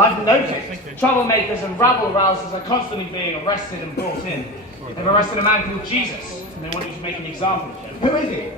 I've noticed troublemakers and rabble-rousers are constantly being arrested and brought in. They've arrested a man called Jesus, and they want you to make an example of him. Who is he?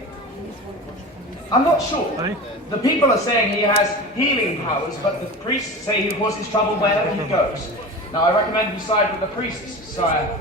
I'm not sure. The people are saying he has healing powers, but the priests say he causes trouble wherever he goes. Now, I recommend you side with the priests, sire.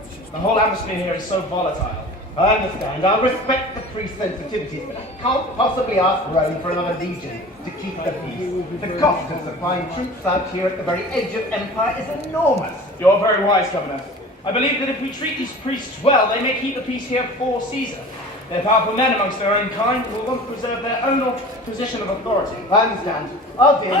The whole atmosphere here is so volatile. I understand. I'll respect the priest's sensitivities, but I can't possibly ask Rome for another legion to keep the peace. The cost of supplying troops out here at the very edge of empire is enormous. You're very wise, Governor. I believe that if we treat these priests well, they may keep the peace here for Caesar. They're powerful men amongst their own kind who will want to preserve their own position of authority. I understand. I'll deal with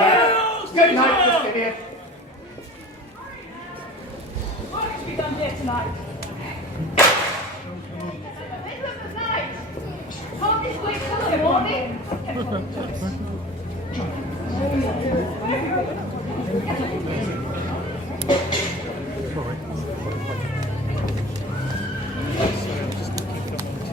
it. Good night, Fastidius. What has to be done here tonight? Middle of the night. Can't this wait till the morning?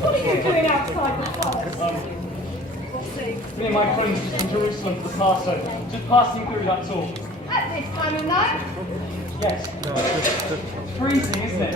What are you doing outside the forest? Me and my friends just from Jerusalem for the Passover. Just passing through, that's all. At this time of night? Yes. It's freezing, isn't it?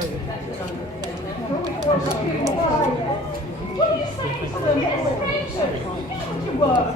What are you saying to them? They're strangers. Get on to work.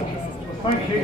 Thank you.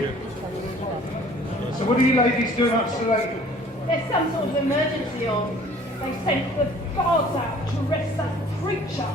So what are you ladies doing up so late? There's some sort of emergency on. They sent the guards out to arrest that preacher.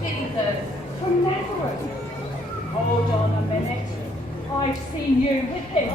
Jesus. From Nazareth. Hold on a minute. I've seen you with him.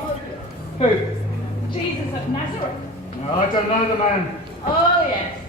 Who? Jesus of Nazareth. No, I don't know the man. Oh, yes.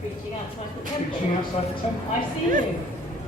Preaching outside the temple. Preaching outside the temple. I've seen you.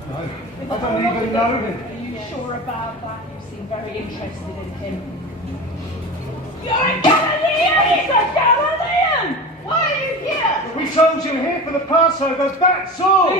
No, With I the don't whole even lot know of him. them. Are you sure about that? You seem very interested in him. You're a Galilean! He's a Galilean! Why are you here? We told you here for the Passover, that's all!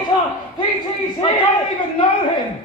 Peter's here! I don't even know him!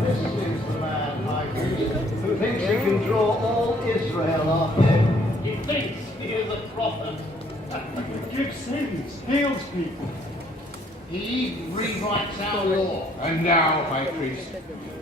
This is the man, my priest, who thinks he can draw all Israel after him. He thinks he is a prophet. Forgives sins, heals people. He rewrites our law. And now, High Priest,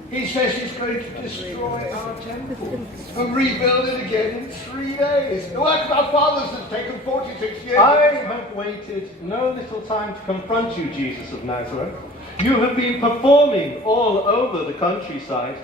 he says he's going to destroy our temple and rebuild it again in 3 days. The work of our fathers has taken 46 years. I have waited no little time to confront you, Jesus of Nazareth. You have been performing all over the countryside,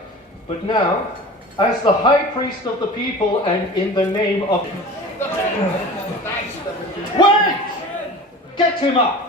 but now, as the high priest of the people and in the name of... Wait! Get him up!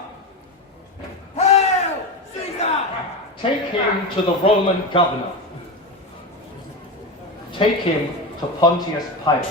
Hail Caesar! Take him to the Roman governor. Take him to Pontius Pilate.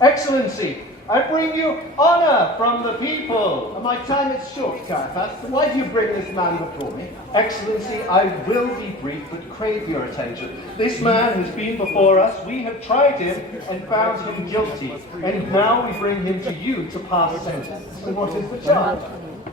Excellency, I bring you honor from the people. My time is short, Caiaphas. Why do you bring this man before me? Excellency, I will be brief, but crave your attention. This man has been before us. We have tried him and found him guilty. And now we bring him to you to pass sentence. And what is the charge?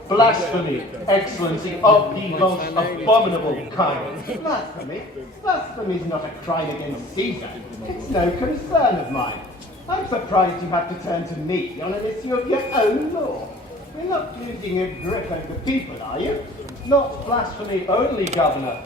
Blasphemy, Excellency, of the most abominable kind. Blasphemy? Blasphemy is not a crime against Caesar. It's no concern of mine. I'm surprised you have to turn to me on an issue of your own law. You're not losing your grip over the people, are you? Not blasphemy only, Governor,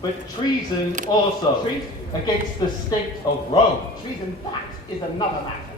but treason also. Treason? Against the state of Rome. Treason, that is another matter.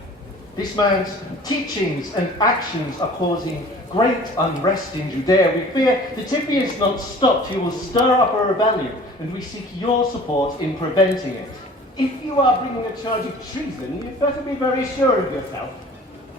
This man's teachings and actions are causing great unrest in Judea. We fear that if he is not stopped, he will stir up a rebellion, and we seek your support in preventing it. If you are bringing a charge of treason, you'd better be very sure of yourself.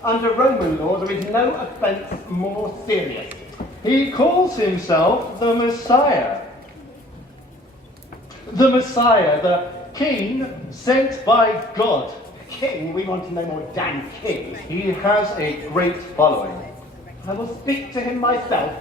Under Roman law, there is no offence more serious. He calls himself the Messiah. The Messiah, the King sent by God. King, we want to know more damn king. He has a great following. I will speak to him myself.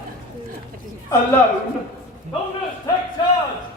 Alone. Soldiers, take charge!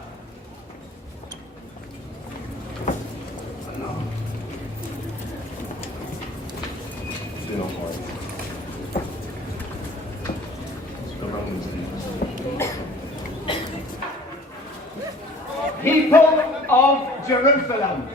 He people of Jerusalem,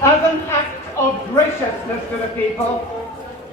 as an act of graciousness to the people,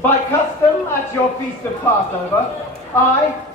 by custom at your feast of Passover, I,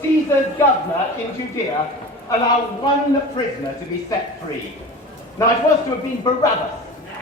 Caesar's governor in Judea, allow one prisoner to be set free. Now it was to have been Barabbas,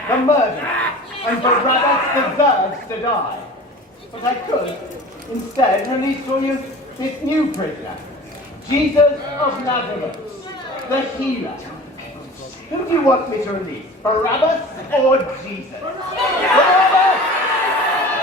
the murderer, and Barabbas deserves to die. But I could, instead, release for you this new prisoner, Jesus of Nazareth, the healer. Who do you want me to release, Barabbas or Jesus? Barabbas!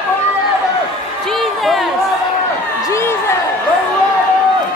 Barabbas! Jesus! Barabbas! Jesus! Barabbas!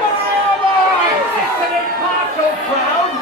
Barabbas! Is this an impartial crowd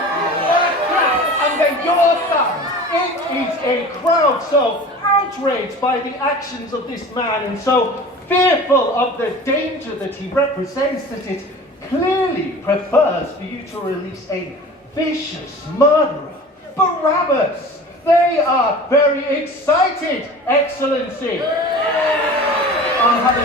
or a class under your thumb? It is a crowd so outraged by the actions of this man and so fearful of the danger that he represents that it clearly prefers for you to release a vicious murderer, Barabbas. They are very excited, Excellency. I'm having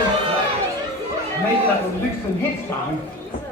it. Maybe that will loosen his tongue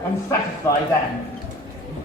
and satisfy them.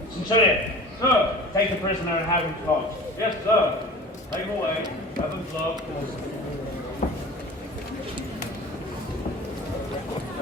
Centurion, sir, take the prisoner and have him flogged. Yes, sir. Take him away. Have him flogged.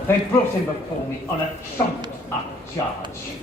They brought him before me on a trumped-up charge.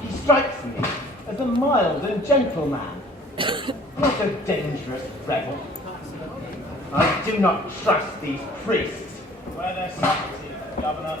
He strikes me as a mild and gentle man, not a dangerous rebel. I do not trust these priests. Where there's subtlety, Governor.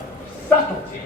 Subtlety.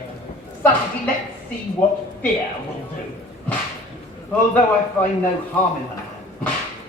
Subtlety, let's see what fear will do. Although I find no harm in the man,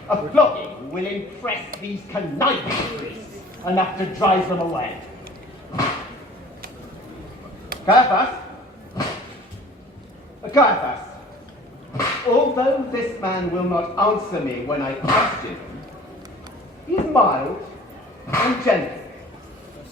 a flogging will impress these conniving priests enough to drive them away. Caiaphas, although this man will not answer me when I question him, he is mild and gentle.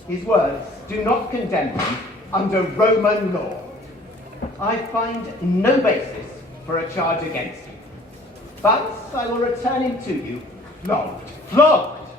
His words do not condemn him under Roman law. I find no basis for a charge against him. But I will return him to you, flogged. Flogged!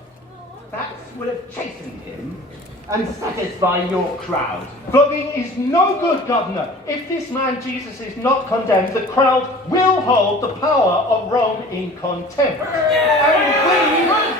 That will have chastened him and satisfy your crowd. Flogging is no good, Governor. If this man Jesus is not condemned, the crowd will hold the power of Rome in contempt. And we will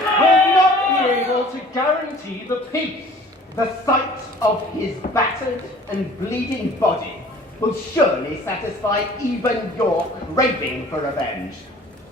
not be able to guarantee the peace. The sight of his battered and bleeding body will surely satisfy even your craving for revenge.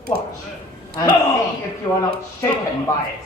Watch and see if you are not shaken by it.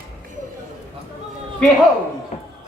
Behold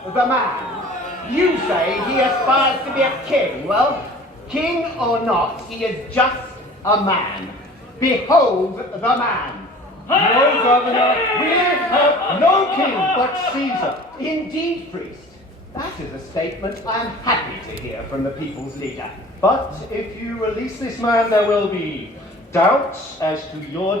the man. You say he aspires to be a king. Well, king or not, he is just a man. Behold the man. No, Governor, we have no king but Caesar. Indeed, priest. That is a statement I am happy to hear from the people's leader. But if you release this man, there will be doubts as to your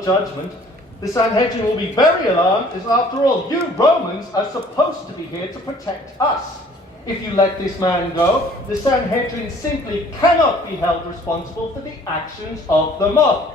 judgment. The Sanhedrin will be very alarmed, as after all, you Romans are supposed to be here to protect us. If you let this man go, the Sanhedrin simply cannot be held responsible for the actions of the mob.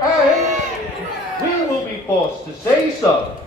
And we will be forced to say so.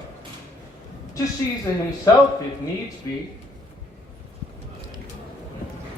To Caesar himself, if needs be.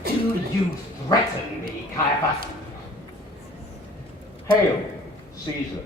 Do you threaten me, Caiaphas? Hail, Caesar.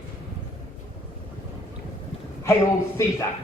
Hail Caesar.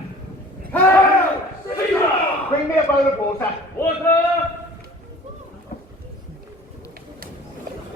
Hail Caesar! Bring me a bowl of water. Water!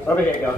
Over here, go.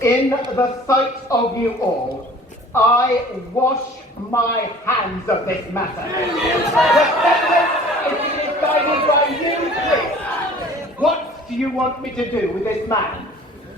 In the sight of you all, I wash my hands of this matter. The sentence is decided by you, priest. What do you want me to do with this man,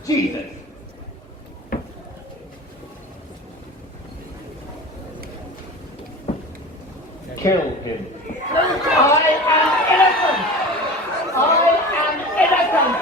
Jesus? Kill him. I am innocent. I am innocent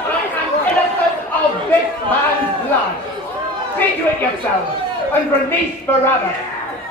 of this man's blood. See to it yourselves and release Barabbas.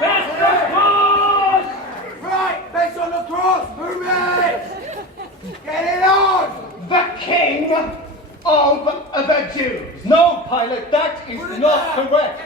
That's the cross! Right, that's on the cross, move it! Get it on! The king of the Jews. No, Pilate, that is not correct.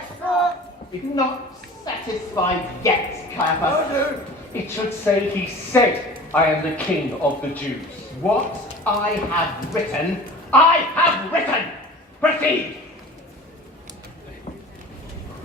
Not satisfied yet, Caiaphas. It should say he said, I am the king of the Jews. What I have written, I have written. Proceed.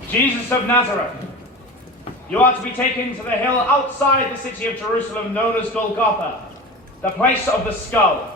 Jesus of Nazareth, you are to be taken to the hill outside the city of Jerusalem known as Golgotha, the place of the skull.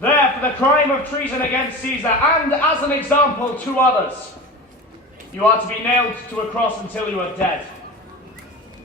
There, for the crime of treason against Caesar, and as an example to others, you are to be nailed to a cross until you are dead.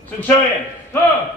Centurion, Sir!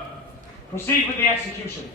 proceed with the execution.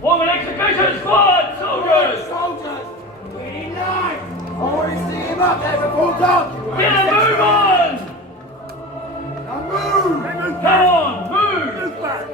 Woman execution squad, soldiers! Soldiers! We knife! I want to see him up there before dark! Get a move on! Now move! Come on, move! Move back!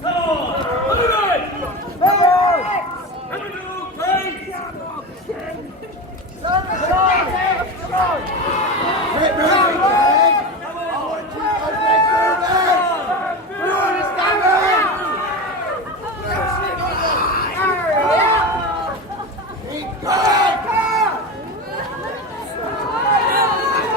Come on, move it! Come on, please! Keep moving, King! I want you to keep moving! You understand me? Keep going!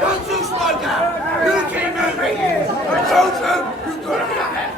Don't you slow down! You keep moving! I told you, you've got to get ahead!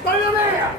Stay over here!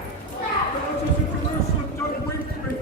Daughters of Jerusalem, don't weep for me.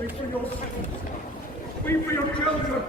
Weep for your sins. Weep for your children.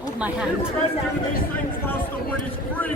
Hold my hand. If men do these things whilst the wood is free,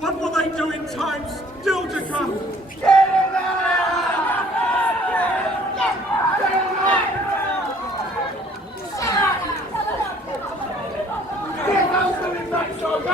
what will they do in times still to come? Get him out! Get those women back, soldier!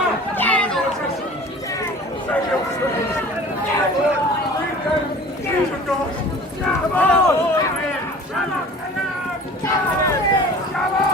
Come on!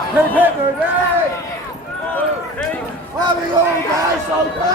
Keep it moving! Having all day, soldier!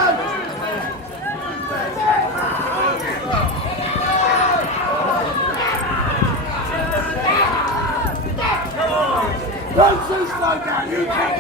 Don't you slow down, you keep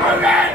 moving!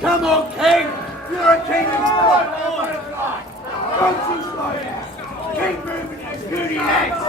Come on, King! You're a king in spite of a butterfly! Don't you slow down! Keep moving those goody legs!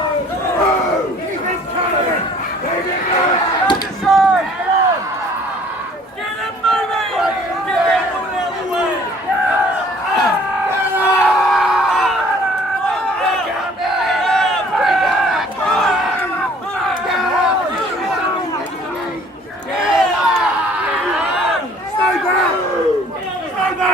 Move! Keep it coming! Keep it moving! Other side! Get them moving! Get them all out of the way!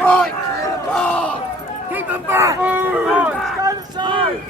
Right! Clear the car! Keep them back! Move! Stay aside!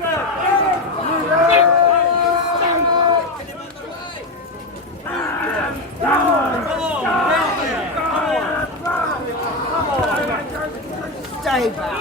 Stay back!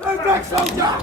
Move back, soldier!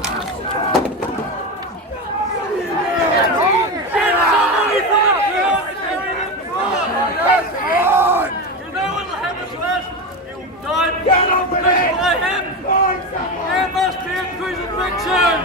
Get somebody from the crowd and carry them forward! Come on! You know what will happen last? He will die Get on with it! by him! Find someone! There must be a crucifixion!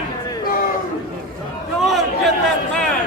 Go on, get that man!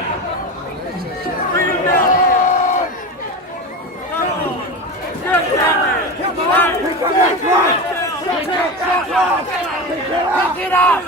Bring him down here! Come on! Get down there! Come on! Pick up that cross! Pick up that cross! Pick it up! Get out!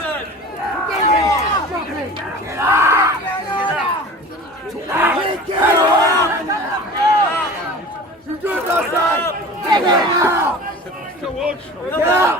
You do it last time! Get out! Get out!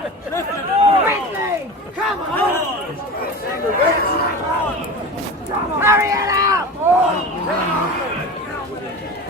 Quickly! Come on! Hurry it out!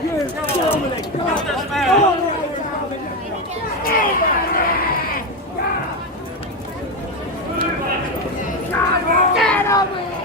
You Dominic! Get this man! Get over here!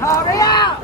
Hurry up!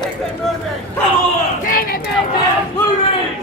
Keep it moving! Come on! Keep it Get moving! moving!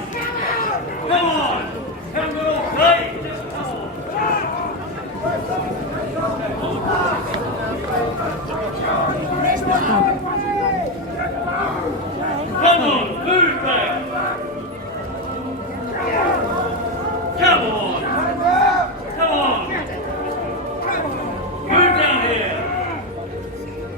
Come on! Can we all play?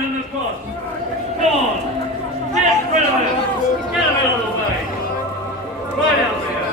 sign and the cross. Go on. Get rid of it. Get him out of the way. Right out there.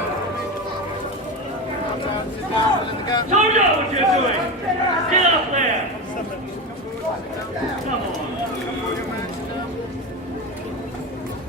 Don't know what you're doing. Get up there. Come on.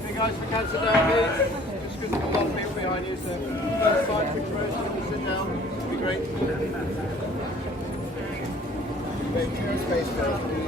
Hey guys, for Cancer Derby, just because there's a lot of people behind you, so first side, quick rows, you can sit down, it'll be great. Make space for it, please.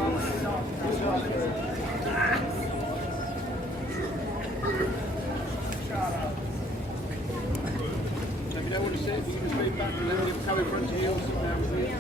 If you don't want to sit, you can just move back and then you can come in front to you or sit down, please.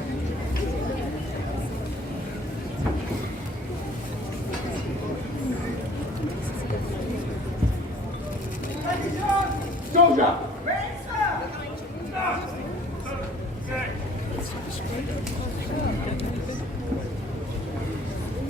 Soldier!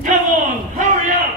Come on, hurry up!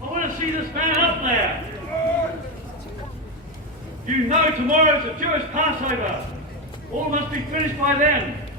I want to see this man up there. You know tomorrow's a Jewish Passover. All must be finished by then.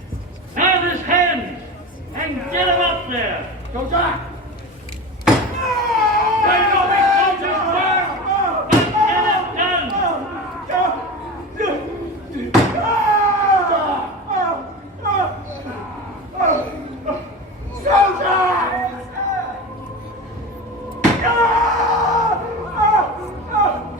Now this hand, and get him up there. Soldier! May not be soldiers' work, but get it done.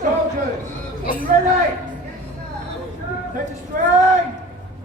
Soldiers, are you ready? Take the string!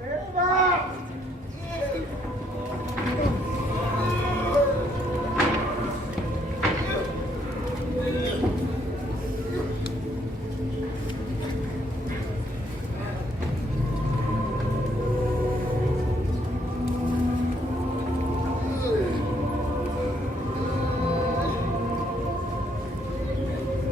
Hit them up!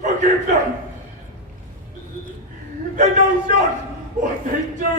Forgive them! They know not what they do!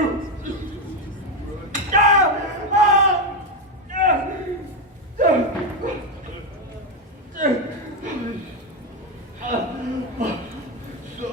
So,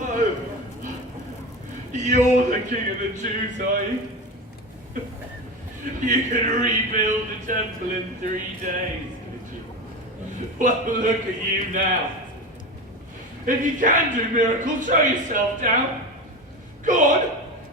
you're the king of the Jews, are you? You can rebuild the temple in 3 days, could you? Well, look at you now. If you can do miracles, show yourself down. Go on,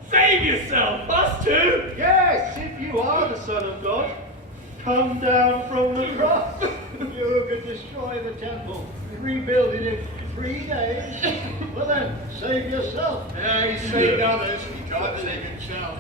save yourself, us too. Yes, if you are the Son of God, come down from the cross. You could destroy the temple, rebuild it in 3 days. Well then, save yourself. Yeah, he saved others, he can't save himself.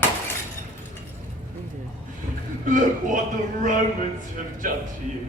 Look what the Romans have done to you.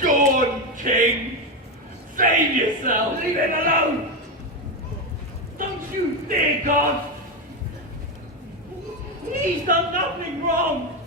Go on, king. Save yourself! Leave it alone! Don't you dare, God! He's done nothing wrong!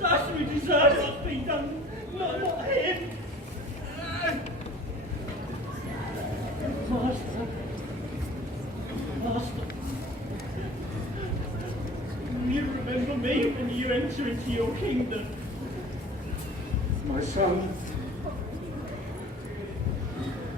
Such who deserves what's been done, not him! Master, you remember me when you enter into your kingdom. My son,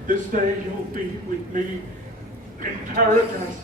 this day you'll be with me in paradise.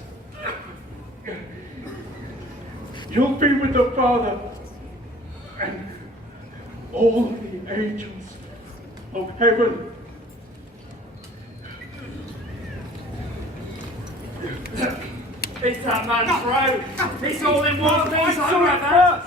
You'll be with the Father and all the angels of heaven. It's that man's throat! It's all in one piece, I remember!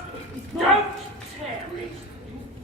Don't tear it!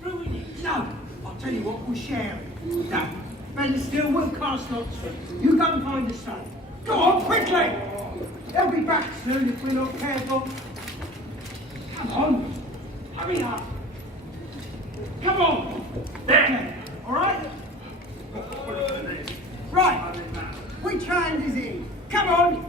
Ruin it! No, I'll tell you what, we'll share it. No, Ben still will cast lots for it. You go and find the son. Go on, quickly! He'll be back soon if we're not careful. Come on, hurry up. Come on. There! All right? Right. Which hand is he? Come on.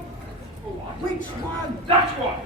Which one? That's one!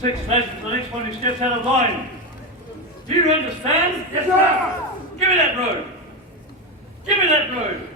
6 lessons, the next one who steps out of line. Do you understand? Yes, sir. Give me that road. Give me that road.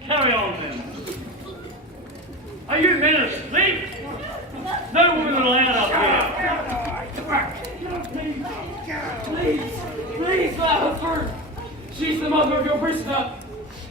Carry on, then. Are you men asleep? No woman allowed up here. Please let her through. She's the mother of your prisoner.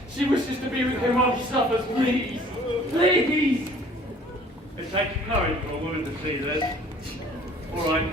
She wishes to be with him while he suffers. Please. Please. It takes courage for a woman to see this. All right,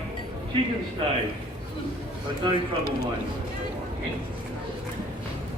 she can stay. But no trouble, mind.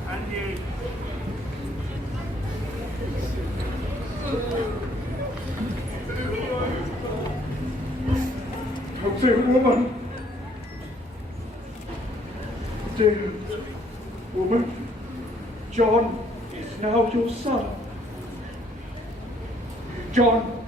And you. Oh, dear woman. Dear woman, John is now your son. John,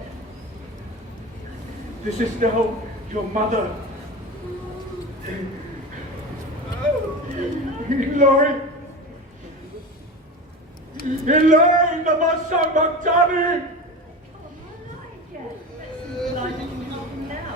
this is now your mother. Eloy! Eloy, the Masang Magdani!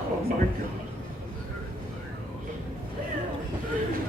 Oh my God.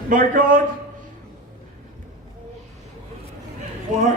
My God! Why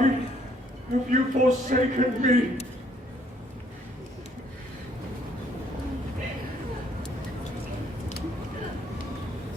have you forsaken me?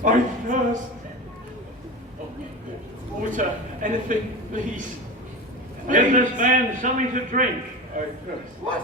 I thirst. Water, anything, please. Give this man something to drink. I thirst. What?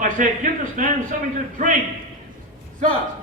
I said, give this man something to drink. Sir!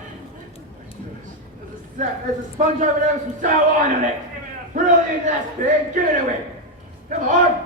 There's a sponge over there with some sour wine on it. Put it all in that spit, give it away. Come on!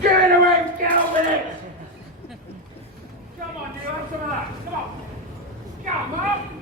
Give it away, get on with it! Come on, you have some of that. Come on. Come on.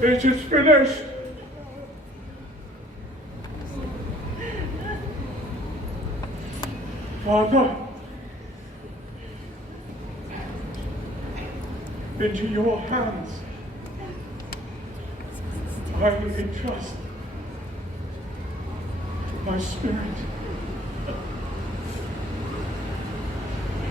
It is finished. Father, into your hands I will entrust my spirit.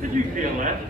Did you feel that?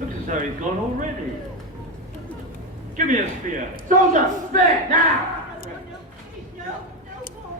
Looks as though he's gone already. Give me a spear. Soldier, spit, now!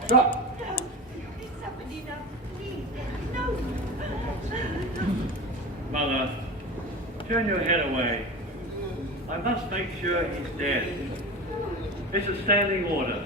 Stop. Mother, turn your head away. I must make sure he's dead. It's a standing order.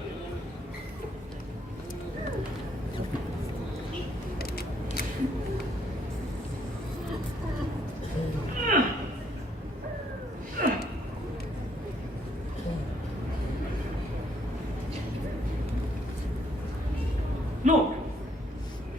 Look!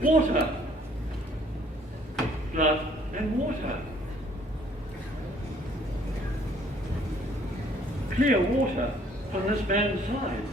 Water! Blood and water. Clear water from this man's side.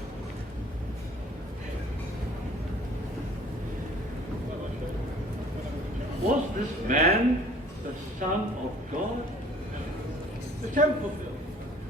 Was this man the Son of God? The temple,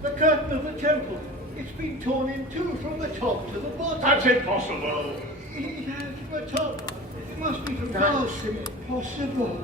the curtain of the temple. It's been torn in two from the top to the bottom. That's impossible. It has from the top. It must be from That's impossible.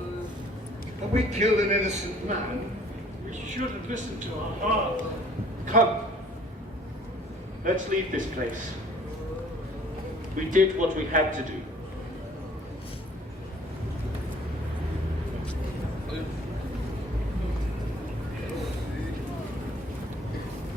Have we killed an innocent man? We should have listened to our heart. Come. Let's leave this place. We did what we had to do.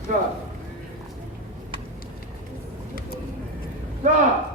Sir! Sir!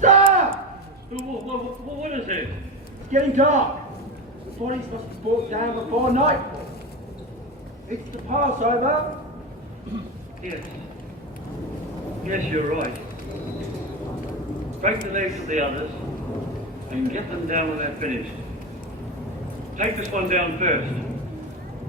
Sir! What is it? It's getting dark. The bodies must be brought down before nightfall. It's the Passover. Yes. Yes, you're right. break the legs of the others, and get them down when they're finished. Take this one down first,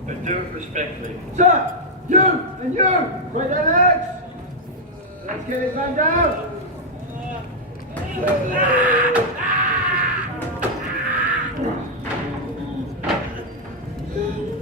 but do it respectfully. Sir, you and you, break their legs. Let's get this man down.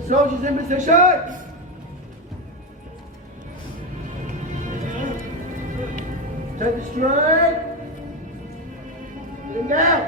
Soldiers in position. Take the straight. Get him down.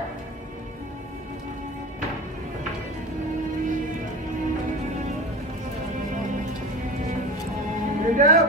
Get him down.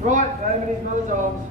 Right, lay him in his mother's arms.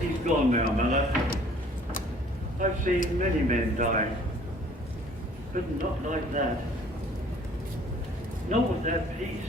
He's gone now, Mother. I've seen many men die, but not like that. Not with that peace.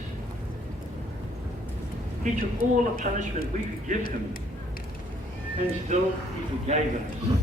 He took all the punishment we could give him, and still he forgave us.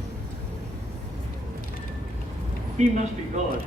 He must be God.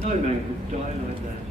No man could die like that.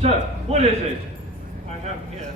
Sir, what is it? I have here.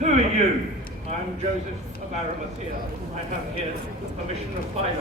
Who are you? I'm Joseph of Arimathea. I have here the permission of Pilate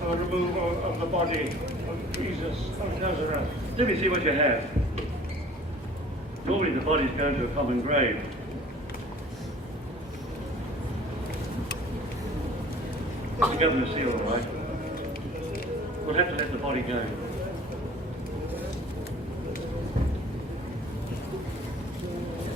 for the removal of the body of Jesus of Nazareth. Let me see what you have. Normally the body's going to a common grave. It's the governor's seal, all right. We'll have to let the body go.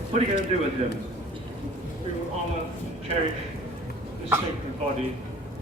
What are you going to do with him? We will honour and cherish this sacred body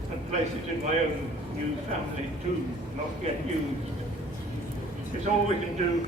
and place it in my own new family tomb, not yet used. It's all we can do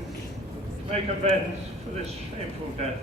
to make amends for this shameful death.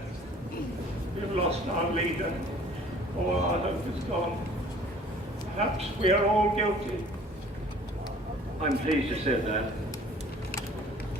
We have lost our leader. All our hope is gone. Perhaps we are all guilty. I'm pleased you said that.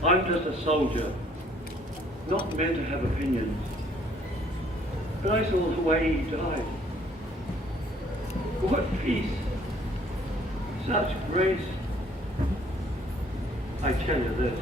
I'm just a soldier, not meant to have opinions. But I saw the way he died. What peace! Such grace! I tell you this,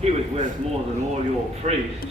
he was worth more than all your priests,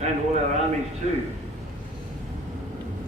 and all our armies too.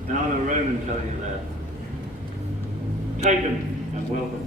And I'm a Roman telling you that. Take him and welcome.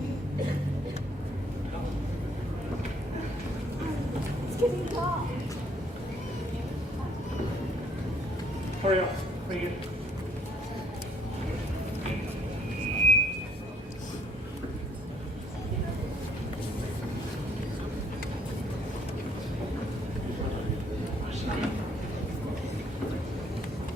It's getting dark. Hurry up, bring it.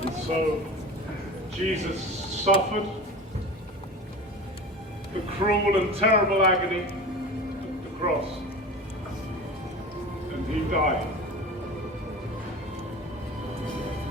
And so, Jesus suffered the cruel and terrible agony of the cross, and he died.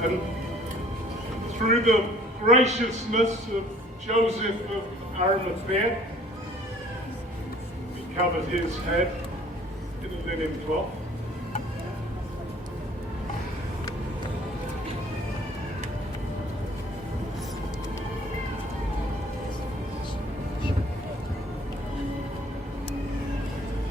And through the graciousness of Joseph of Arimathea, he covered his head in a linen cloth.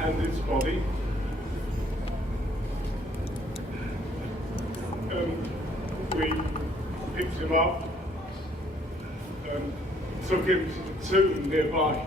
And his body. We picked him up and took him to the tomb nearby.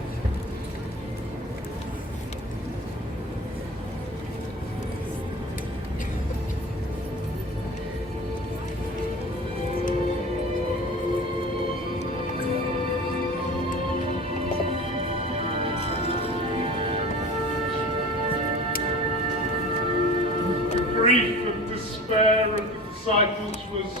grief and despair of the disciples was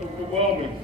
overwhelming.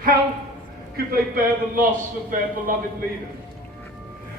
How could they bear the loss of their beloved leader?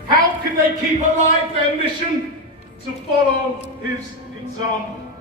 How could they keep alive their mission to follow his example?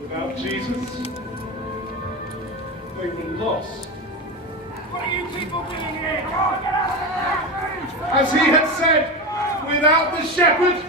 Without Jesus, they were lost. What are you people doing here? Go on, get out! As he had said, without the shepherd,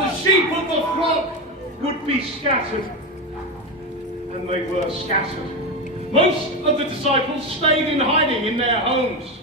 the sheep of the flock would be scattered. And they were scattered. Most of the disciples stayed in hiding in their homes,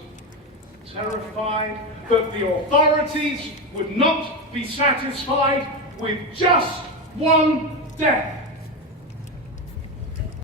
terrified that the authorities would not be satisfied with just one death.